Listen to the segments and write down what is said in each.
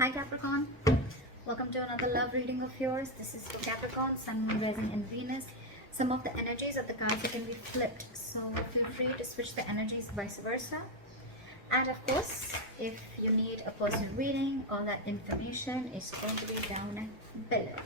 Hi Capricorn, welcome to another love reading of yours. This is for Capricorn, Sun, Moon, Rising and Venus. Some of the energies of the cards can be flipped, so feel free to switch the energies vice versa. And of course, if you need a personal reading, all that information is going to be down below.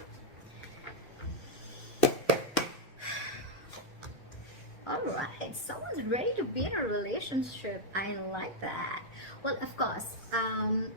Alright, someone's ready to be in a relationship. I like that. Well, of course,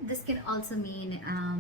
this can also mean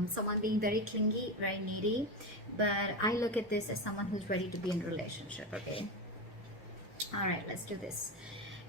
someone being very clingy, very needy. But I look at this as someone who's ready to be in a relationship, okay? Alright, let's do this.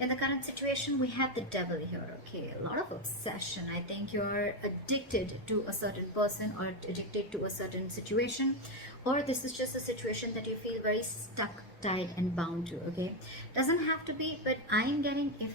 In the current situation, we have the devil here, okay? A lot of obsession. I think you're addicted to a certain person or addicted to a certain situation. Or this is just a situation that you feel very stuck, tied and bound to, okay? Doesn't have to be, but I'm getting if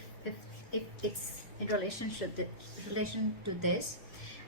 it's in relation to this,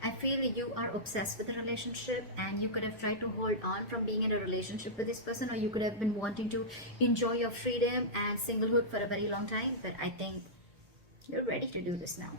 I feel you are obsessed with the relationship and you could have tried to hold on from being in a relationship with this person, or you could have been wanting to enjoy your freedom and singlehood for a very long time, but I think you're ready to do this now.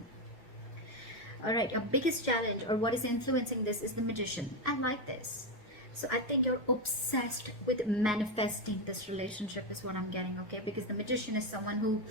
Alright, your biggest challenge or what is influencing this is the Magician. I like this. So I think you're obsessed with manifesting this relationship is what I'm getting, okay? Because the Magician is someone who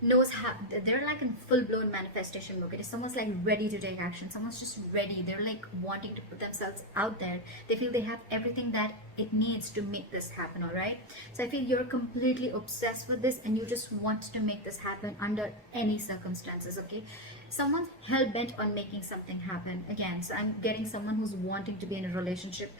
knows how, they're like in full-blown manifestation mode. It is someone's like ready to take action. Someone's just ready. They're like wanting to put themselves out there. They feel they have everything that it needs to make this happen, all right? So I feel you're completely obsessed with this and you just want to make this happen under any circumstances, okay? Someone's hell-bent on making something happen again. So I'm getting someone who's wanting to be in a relationship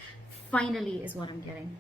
finally is what I'm getting.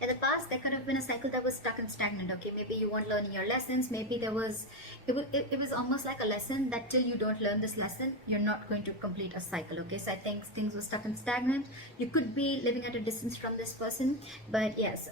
In the past, there could have been a cycle that was stuck and stagnant, okay? Maybe you weren't learning your lessons. Maybe there was, it was almost like a lesson that till you don't learn this lesson, you're not going to complete a cycle, okay? So I think things were stuck and stagnant. You could be living at a distance from this person, but yes,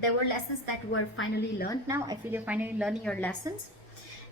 there were lessons that were finally learned now. I feel you're finally learning your lessons.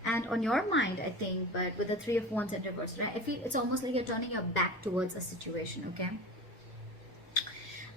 And on your mind, I think, but with the Three of Wands in reverse, right? I feel it's almost like you're turning your back towards a situation, okay?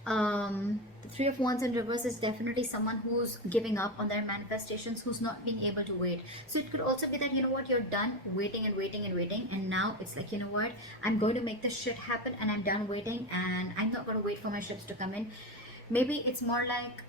The Three of Wands in reverse is definitely someone who's giving up on their manifestations, who's not being able to wait. So it could also be that, you know what, you're done waiting and waiting and waiting, and now it's like, you know what, I'm going to make this shit happen and I'm done waiting and I'm not going to wait for my ships to come in. Maybe it's more like,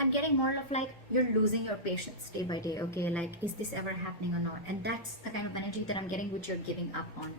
I'm getting more of like you're losing your patience day by day, okay? Like, is this ever happening or not? And that's the kind of energy that I'm getting, which you're giving up on.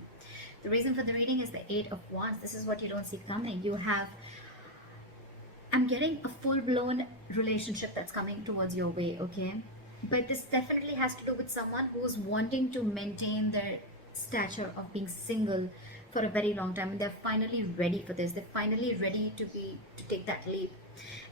The reason for the reading is the Eight of Wands. This is what you don't see coming. You have, I'm getting a full-blown relationship that's coming towards your way, okay? But this definitely has to do with someone who's wanting to maintain their stature of being single for a very long time, and they're finally ready for this. They're finally ready to take that leap.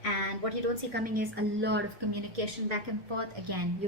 And what you don't see coming is a lot of communication back and forth. Again,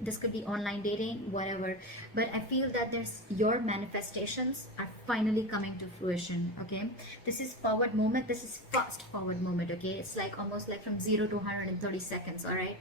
this could be online dating, whatever, but I feel that your manifestations are finally coming to fruition, okay? This is forward moment. This is fast forward moment, okay? It's like almost like from 0 to 130 seconds, all right?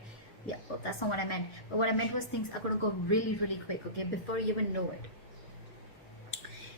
Yeah, well, that's not what I meant, but what I meant was things are going to go really, really quick, okay, before you even know it.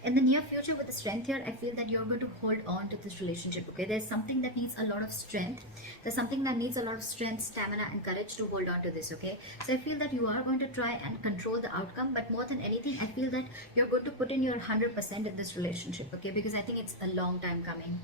In the near future, with the strength here, I feel that you're going to hold on to this relationship, okay? There's something that needs a lot of strength. There's something that needs a lot of strength, stamina and courage to hold on to this, okay? So I feel that you are going to try and control the outcome, but more than anything, I feel that you're going to put in your 100% in this relationship, okay? Because I think it's a long time coming.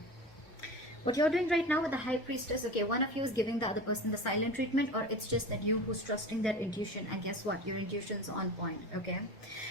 What you're doing right now with the High Priestess, okay, one of you is giving the other person the silent treatment, or it's just that you who's trusting their intuition, and guess what? Your intuition's on point, okay?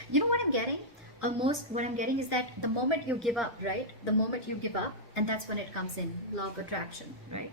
You know what I'm getting? Almost what I'm getting is that the moment you give up, right? The moment you give up, and that's when it comes in, law of attraction, right?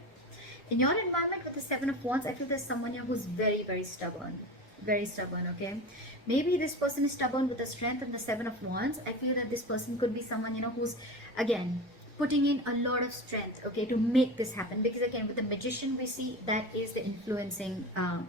In your environment with the Seven of Wands, I feel there's someone here who's very, very stubborn, okay? Maybe this person is stubborn with the strength and the Seven of Wands. I feel that this person could be someone, you know, who's, again, putting in a lot of strength, okay, to make this happen. Because again, with the Magician, we see that is the influencing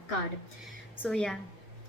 card. So yeah,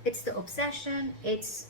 it's the obsession, it's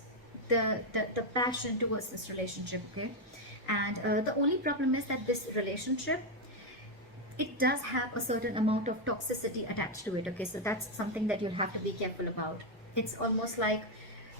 the passion towards this relationship, okay? And the only problem is that this relationship, it does have a certain amount of toxicity attached to it, okay? So that's something that you'll have to be careful about. It's almost like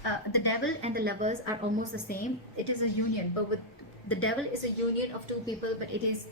the devil and the lovers are almost the same. It is a union, but with the devil is a union of two people, but it is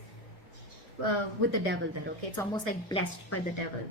with the devil there, okay? It's almost like blessed by the devil.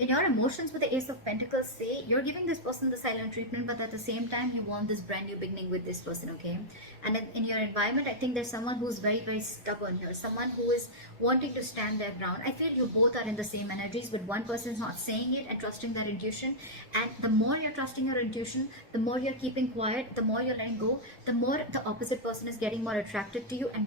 In your emotions with the Ace of Pentacles, say you're giving this person the silent treatment, but at the same time you want this brand new beginning with this person, okay? And in your environment, I think there's someone who's very, very stubborn here, someone who is wanting to stand their ground. I feel you both are in the same energies, but one person's not saying it and trusting their intuition. And the more you're trusting your intuition, the more you're keeping quiet, the more you're letting go, the more the opposite person is getting more attracted to you and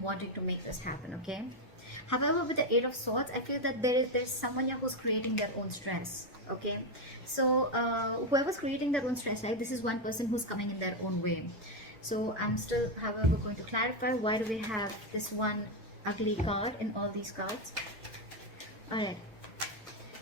wanting to make this happen, okay? However, with the Eight of Swords, I feel that there's someone here who's creating their own stress, okay? So whoever's creating their own stress, right, this is one person who's coming in their own way. So I'm still, however, going to clarify, why do we have this one ugly card in all these cards? All right.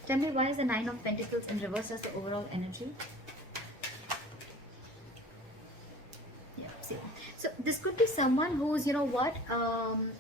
Tell me, why is the Nine of Pentacles in reverse as the overall energy? So this could be someone who's, you know what,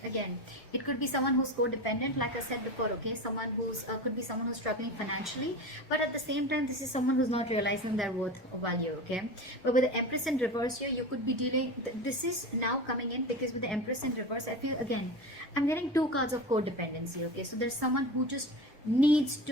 again, it could be someone who's codependent, like I said before, okay? Someone who's, could be someone who's struggling financially, but at the same time, this is someone who's not realizing their worth or value, okay? But with the Empress in reverse here, you could be dealing, this is now coming in because with the Empress in reverse, I feel, again, I'm getting two cards of codependency, okay? So there's someone who just needs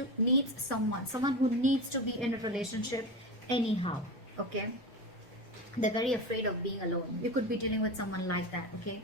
someone who needs to be in a relationship anyhow, okay? They're very afraid of being alone. You could be dealing with someone like that, okay?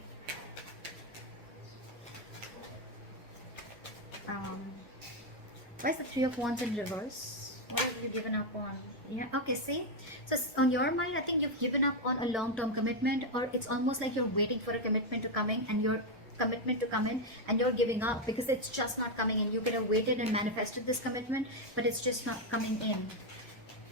Why is the Three of Wands in reverse? What have you given up on? Yeah, okay, see? So on your mind, I think you've given up on a long-term commitment, or it's almost like you're waiting for a commitment to come in and you're giving up because it's just not coming in. You could have waited and manifested this commitment, but it's just not coming in.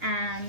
And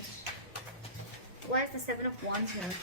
why is the Seven of Wands here?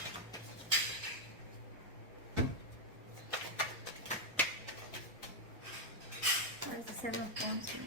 Why is the Seven of Wands here?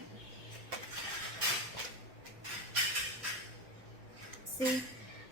See,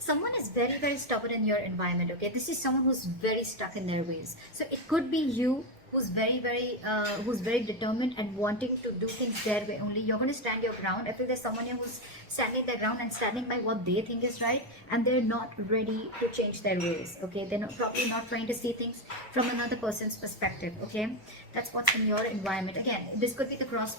someone is very, very stubborn in your environment, okay? This is someone who's very stuck in their ways. So it could be you who's very, very determined and wanting to do things their way only. You're going to stand your ground. I feel there's someone here who's standing their ground and standing by what they think is right, and they're not ready to change their ways, okay? They're probably not trying to see things from another person's perspective, okay? That's what's in your environment. Again, this could be the cross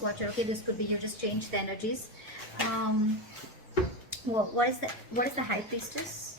watcher, okay? This could be you just change the energies. Well, what is the High Priestess?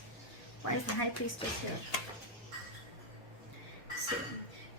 Why is the High Priestess here? So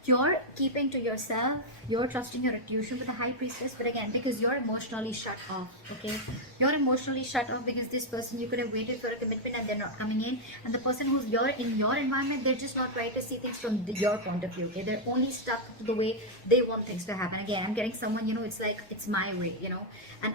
you're keeping to yourself, you're trusting your intuition with the High Priestess, but again, because you're emotionally shut off, okay? You're emotionally shut off because this person, you could have waited for a commitment and they're not coming in, and the person who's in your environment, they're just not trying to see things from your point of view, okay? They're only stuck to the way they want things to happen. Again, I'm getting someone, you know, it's like, it's my way, you know, and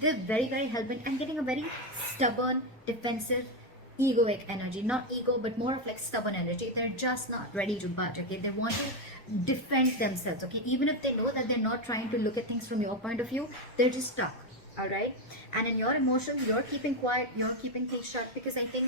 they're very, very hell-bent. I'm getting a very stubborn, defensive, egoic energy, not ego, but more of like stubborn energy. They're just not ready to budge, okay? They want to defend themselves, okay? Even if they know that they're not trying to look at things from your point of view, they're just stuck, all right? And in your emotions, you're keeping quiet, you're keeping things shut, because I think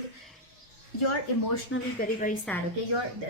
you're emotionally very, very sad, okay?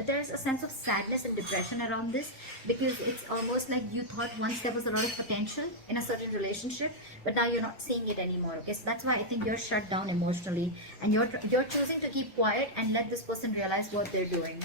There's a sense of sadness and depression around this, because it's almost like you thought once there was a lot of potential in a certain relationship, but now you're not seeing it anymore, okay? So that's why I think you're shut down emotionally, and you're choosing to keep quiet and let this person realize what they're doing.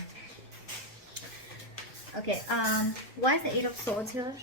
Okay, why is the Eight of Swords here?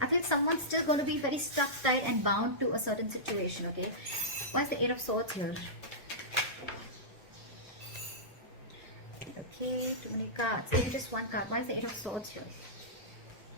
I feel someone's still going to be very stuck, tight, and bound to a certain situation, okay? Why is the Eight of Swords here? Okay, too many cards. Maybe just one card. Why is the Eight of Swords here?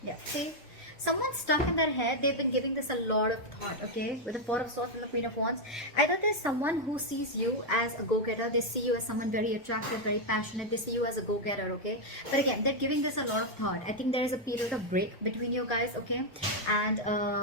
Yeah, see? Someone's stuck in their head. They've been giving this a lot of thought, okay? With the Four of Swords and the Queen of Wands. Either there's someone who sees you as a go-getter. They see you as someone very attractive, very passionate. They see you as a go-getter, okay? But again, they're giving this a lot of thought. I think there is a period of break between you guys, okay? And,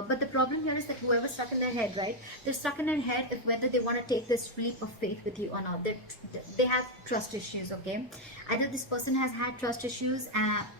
but the problem here is that whoever's stuck in their head, right? They're stuck in their head if whether they want to take this leap of faith with you or not. They have trust issues, okay? Either this person has had trust issues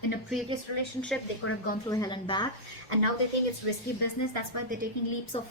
in a previous relationship. They could have gone through hell and back, and now they think it's risky business. That's why they're taking leaps of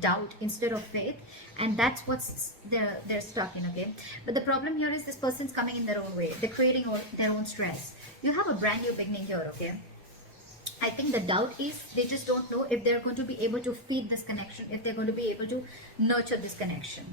doubt instead of faith, and that's what's they're stuck in, okay? But the problem here is this person's coming in their own way. They're creating their own stress. You have a brand new beginning here, okay? I think the doubt is they just don't know if they're going to be able to feed this connection, if they're going to be able to nurture this connection.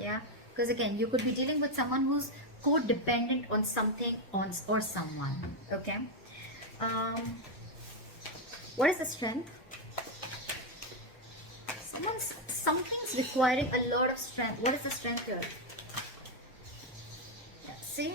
Yeah, because again, you could be dealing with someone who's codependent on something or someone, okay? What is the strength? Someone's something's requiring a lot of strength. What is the strength here? See,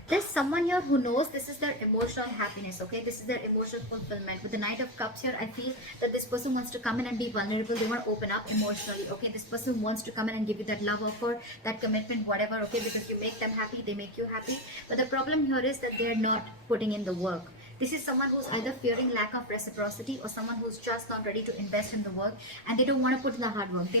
there's someone here who knows this is their emotional happiness, okay? This is their emotional fulfillment. With the Knight of Cups here, I feel that this person wants to come in and be vulnerable. They want to open up emotionally, okay? This person wants to come in and give you that love offer, that commitment, whatever, okay? Because you make them happy, they make you happy. But the problem here is that they're not putting in the work. This is someone who's either fearing lack of reciprocity or someone who's just not ready to invest in the work and they don't want to put in the hard work. They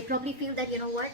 probably feel that, you know what,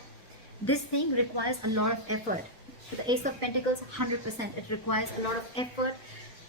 this thing requires a lot of effort. So the Ace of Pentacles, 100%. It requires a lot of effort,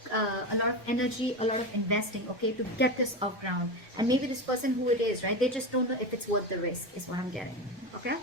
a lot of energy, a lot of investing, okay, to get this off ground. And maybe this person who it is, right, they just don't know if it's worth the risk, is what I'm getting, okay?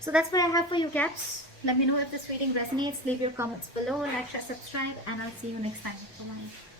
So that's what I have for you, Caps. Let me know if this reading resonates. Leave your comments below, like, share, subscribe, and I'll see you next time. Bye-bye.